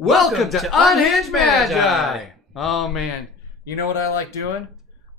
Welcome to Unhinged Magi! Oh man, you know what I like doing?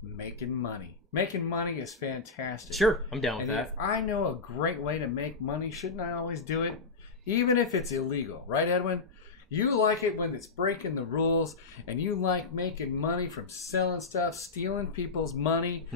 Making money. Making money is fantastic. Sure, I'm down with and that. If I know a great way to make money, shouldn't I always do it? Even if it's illegal, right, Edwin? You like it when it's breaking the rules, and you like making money from selling stuff, stealing people's money,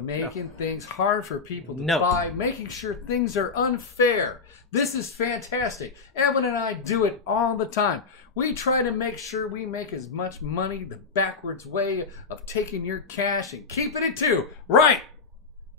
making things hard for people to buy, making sure things are unfair. This is fantastic. Edwin and I do it all the time. We try to make sure we make as much money the backwards way of taking your cash and keeping it too. Right?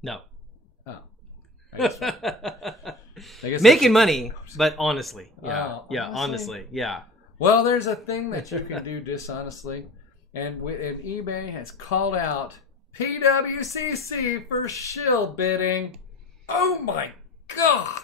No. Oh. I guess making money, but honestly. Yeah. Oh, yeah, honestly. Yeah. Well, there's a thing that you can do dishonestly, and eBay has called out PWCC for shill bidding. Oh my God!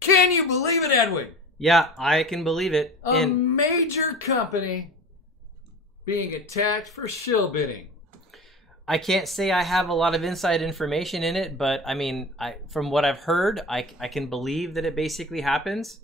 Can you believe it, Edwin? Yeah, I can believe it. A major company being attacked for shill bidding. I can't say I have a lot of inside information in it, but I mean, from what I've heard, I can believe that it basically happens.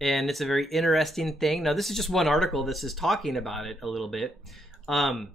And it's a very interesting thing. Now, this is just one article. This is talking about it a little bit. I've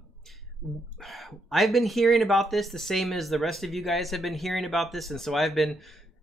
been hearing about this the same as the rest of you guys have been hearing about this. And so I've been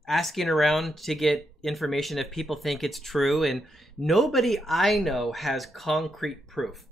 asking around to get information if people think it's true. And nobody I know has concrete proof.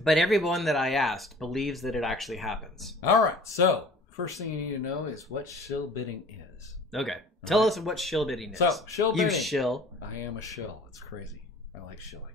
But everyone that I asked believes that it actually happens. All right. So, first thing you need to know is what shill bidding is. Okay. Tell us what shill bidding is. So, shill bidding. You shill. I am a shill. It's crazy. I like shilling.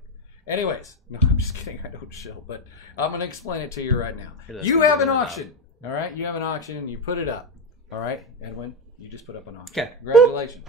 Anyways, no, I'm just kidding. I don't shill, but I'm going to explain it to you right now. You have an auction. All right? You have an auction and you put it up. All right? Edwin, you just put up an auction. Okay. Congratulations.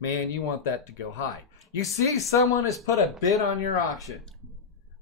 Man, you want that to go high. You see someone has put a bid on your auction,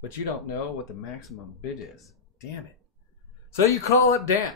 but you don't know what the maximum bid is. Damn it. So you call up Dan.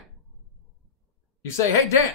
You say, hey, Dan,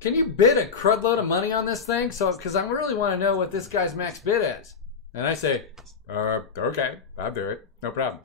can you bid a crud load of money on this thing? So, because I really want to know what this guy's max bid is. And I say, okay, I'll do it. No problem.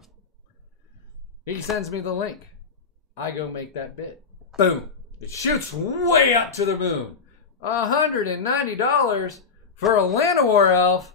He sends me the link. I go make that bid. Boom. It shoots way up to the moon. $190 for a Llanowar elf.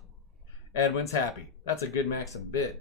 Edwin's happy. That's a good maximum bid.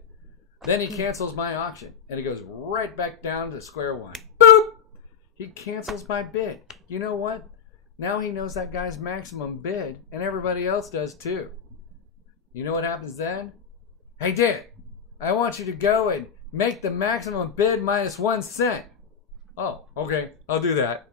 Then he cancels my auction. And it goes right back down to square one. Boop! He cancels my bid. You know what? Now he knows that guy's maximum bid, and everybody else does too. You know what happens then? Hey, Dan, I want you to go and make the maximum bid minus 1 cent. Oh, okay, I'll do that.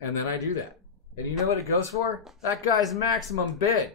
And then I do that. And you know what it goes for? That guy's maximum bid.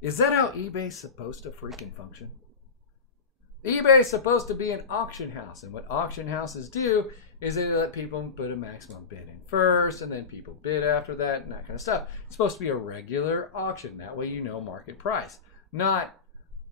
Is that how eBay's supposed to freaking function? eBay's supposed to be an auction house, and what auction houses do is they let people put a maximum bid in first, and then people bid after that, and that kind of stuff. It's supposed to be a regular auction. That way you know market price. Not,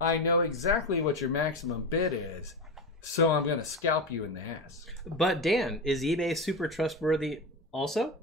I know exactly what your maximum bid is, so I'm going to scalp you in the ass. But Dan, is eBay super trustworthy also?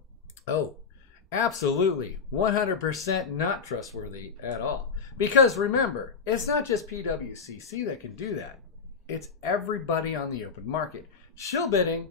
Oh, absolutely. 100% not trustworthy at all. Because remember, it's not just PWCC that can do that. It's everybody on the open market. Shill bidding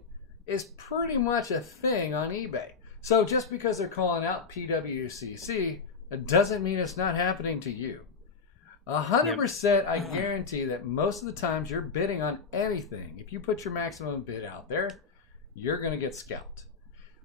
is pretty much a thing on eBay. So just because they're calling out PWCC, it doesn't mean it's not happening to you. 100% I guarantee that most of the times you're bidding on anything, if you put your maximum bid out there, you're going to get scalped.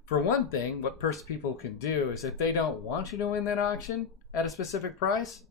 For one thing, what people can do is if they don't want you to win that auction at a specific price,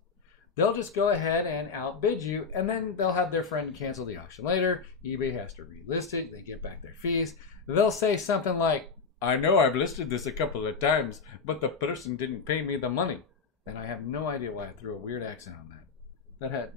they'll just go ahead and outbid you, and then they'll have their friend cancel the auction later. eBay has to relist it. They get back their fees. They'll say something like, I know I've listed this a couple of times, but the person didn't pay me the money. And I have no idea why I threw a weird accent on that.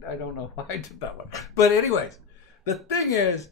I don't know why I did that one. But anyways, the thing is,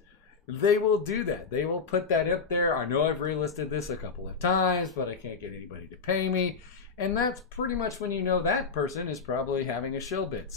they will do that. They will put that up there. I know I've relisted this a couple of times, but I can't get anybody to pay me. And that's pretty much when you know that person is probably having a shill bid.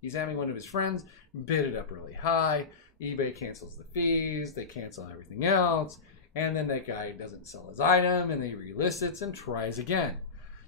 He's having one of his friends bid it up really high. eBay cancels the fees. They cancel everything else. And then that guy doesn't sell his item and they relist it and tries again.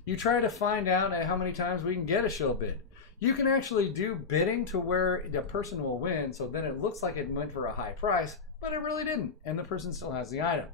You try to find out how many times we can get a shill bid. You can actually do bidding to where the person will win, so then it looks like it went for a high price, but it really didn't, and the person still has the item.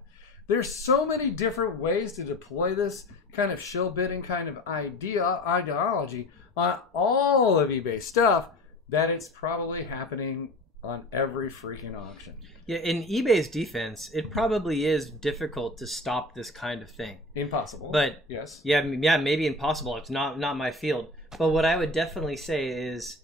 There's so many different ways to deploy this kind of shill bidding kind of ideology on all of eBay stuff. that it's probably happening on every freaking auction. Yeah, in eBay's defense, it probably is difficult to stop this kind of thing. Impossible. But yes. Yeah, maybe impossible. It's not my field. But what I would definitely say is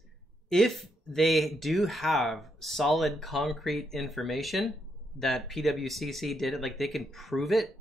if they do have solid concrete information that PWCC did it, like they can prove it,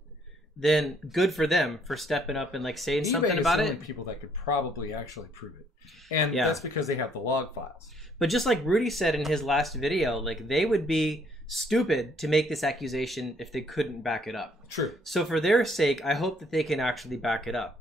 then good for them for stepping up and like saying eBay something about is the it. only people that could probably actually prove it. And that's because they have the log files. But just like Rudy said in his last video, like they would be stupid to make this accusation if they couldn't back it up. True. So for their sake, I hope that they can actually back it up.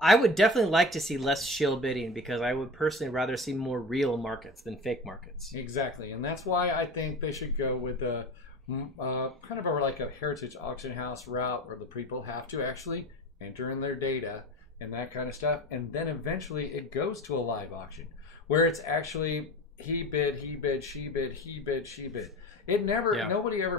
I would definitely like to see less shill bidding because I would personally rather see more real markets than fake markets. Exactly. And that's why I think they should go with the kind of like a heritage auction house route where the people have to actually enter in their data and that kind of stuff. And then eventually it goes to a live auction where it's actually he bid, she bid, he bid, she bid. It never, nobody ever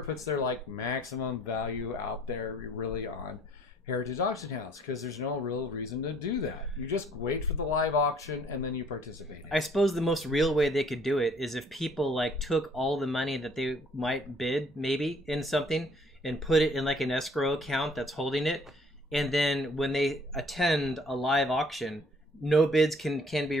puts their like maximum value out there really on Heritage Auction House because there's no real reason to do that. You just wait for the live auction and then you participate in it. I suppose the most real way they could do it is if people like took all the money that they might bid maybe in something and put it in like an escrow account that's holding it, and then when they attend a live auction, no bids can be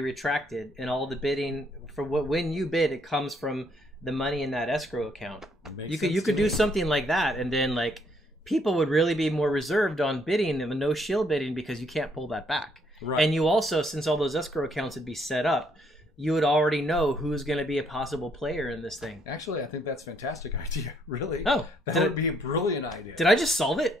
retracted, and all the bidding for when you bid, it comes from the money in that escrow account. You could do something like that, and then like people would really be more reserved on bidding and no shill bidding because you can't pull that back. Right. And you also, since all those escrow accounts would be set up, you would already know who's going to be a possible player in this thing. Actually, I think that's a fantastic idea. Really. Oh, that would be a brilliant idea. Did I just solve it?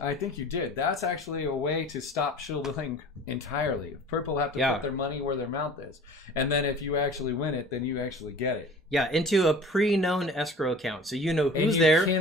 I think you did. That's actually a way to stop shielding entirely. People have to put their money where their mouth is. And then if you actually win it, then you actually get it. Yeah, into a pre-known escrow account. So you know who's there. You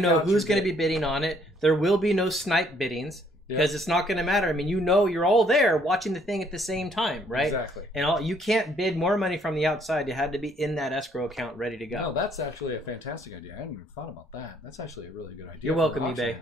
know who's going to be bidding on it. There will be no snipe biddings. Because it's not going to matter. I mean, you know you're all there watching the thing at the same time, right? Exactly. And you can't bid more money from the outside. You had to be in that escrow account ready to go. No, that's actually a fantastic idea. I hadn't even thought about that. That's actually a really good idea. You're welcome, eBay.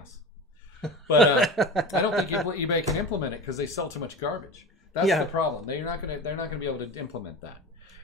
But I don't think eBay can implement it because they sell too much garbage. That's the problem. They're not going to be able to implement that.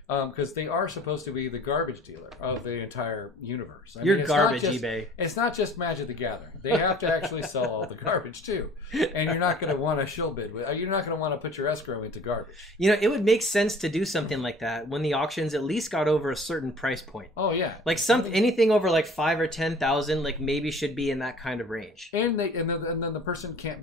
Because they are supposed to be the garbage dealer of the entire universe. You're garbage, eBay. It's not just Magic the Gathering. They have to actually sell all the garbage too. And you're not going to want to shill bid. You're not going to want to put your escrow into garbage. You know, it would make sense to do something like that when the auctions at least got over a certain price point. Oh yeah, like anything over like 5,000 or 10,000, like maybe should be in that kind of range. And then the person can't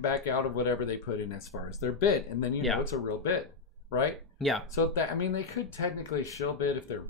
back out of whatever they put in as far as their bid, and then you know it's a real bid. Right? Yeah. So they could technically shill bid if they're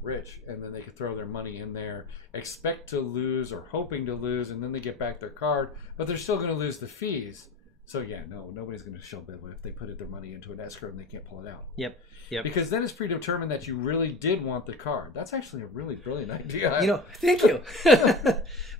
rich, and then they could throw their money in there, expect to lose or hoping to lose, and then they get back their card, but they're still going to lose the fees. So nobody's going to shill bid if they put their money into an escrow and they can't pull it out. Yep. Because then it's predetermined that you really did want the card. That's actually a really brilliant idea. You know, thank you.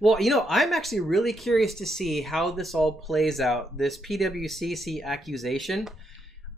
Well, you know, I'm actually really curious to see how this all plays out. This PWCC accusation.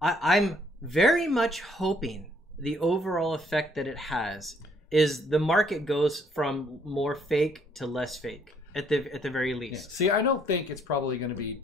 I'm very much hoping the overall effect that it has is the market goes from more fake to less fake at the very least. See, I don't think it's probably going to be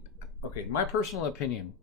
my personal opinion.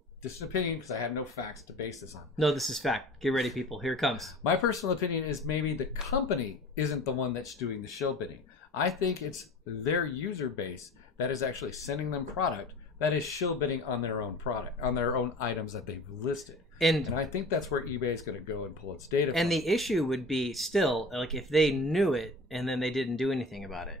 This is opinion because I have no facts to base this on. No, this is fact. Get ready, people. Here it comes. My personal opinion is maybe the company isn't the one that's doing the shill bidding. I think it's their user base that is actually sending them product that is shill bidding on their own product, on their own items that they've listed. And I think that's where eBay is going to go and pull its data from. And the issue would be still, like, if they knew it and then they didn't do anything about it.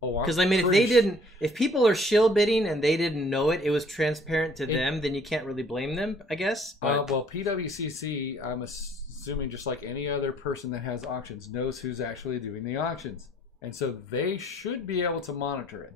Because, I mean, if people are shill bidding and they didn't know it, it was transparent to them, then you can't really blame them, I guess. Well, PWCC, I'm assuming just like any other person that has auctions, knows who's actually doing the auctions. And so they should be able to monitor it.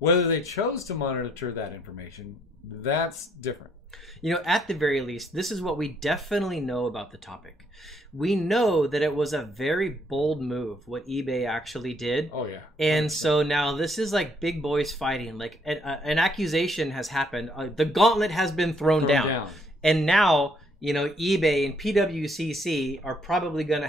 Whether they chose to monitor that information, that's different. You know, at the very least, this is what we definitely know about the topic. We know that it was a very bold move, what eBay actually did. Oh, yeah. And so now this is like big boys fighting. Like an accusation has happened. The gauntlet has been thrown down. And now, you know, eBay and PWCC are probably going to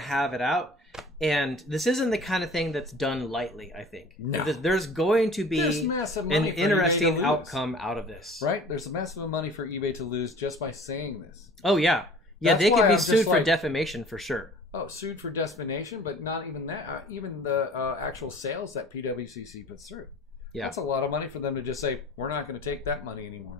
have it out. And this isn't the kind of thing that's done lightly, I think. No. There's going to be an interesting outcome out of this. Right? There's a massive amount of money for eBay to lose just by saying this. Oh, yeah. Yeah, they could be sued for defamation for sure. sued for defamation, but not even that. Even the actual sales that PWCC puts through. Yeah. That's a lot of money for them to just say, we're not going to take that money anymore.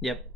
Yep.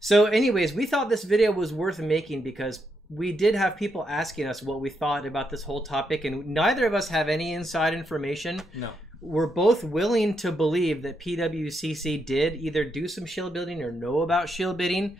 So anyways, we thought this video was worth making because we did have people asking us what we thought about this whole topic, and neither of us have any inside information. No. We're both willing to believe that PWCC did either do some shield building or know about shield bidding.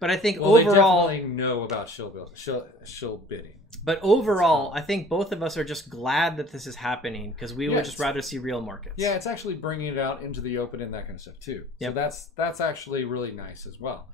But I think overall... they definitely know about shield bidding. But overall, I think both of us are just glad that this is happening because we would just rather see real markets. Yeah, it's actually bringing it out into the open and that kind of stuff too. Yep. So that's actually really nice as well.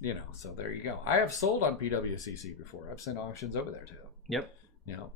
You know, so there you go. I have sold on PWCC before. I've sent auctions over there too. Yep. You know.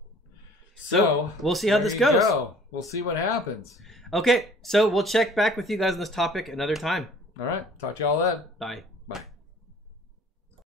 So we'll see how this goes. We'll see what happens. Okay, so we'll check back with you guys on this topic another time. All right. Talk to y'all then. Bye.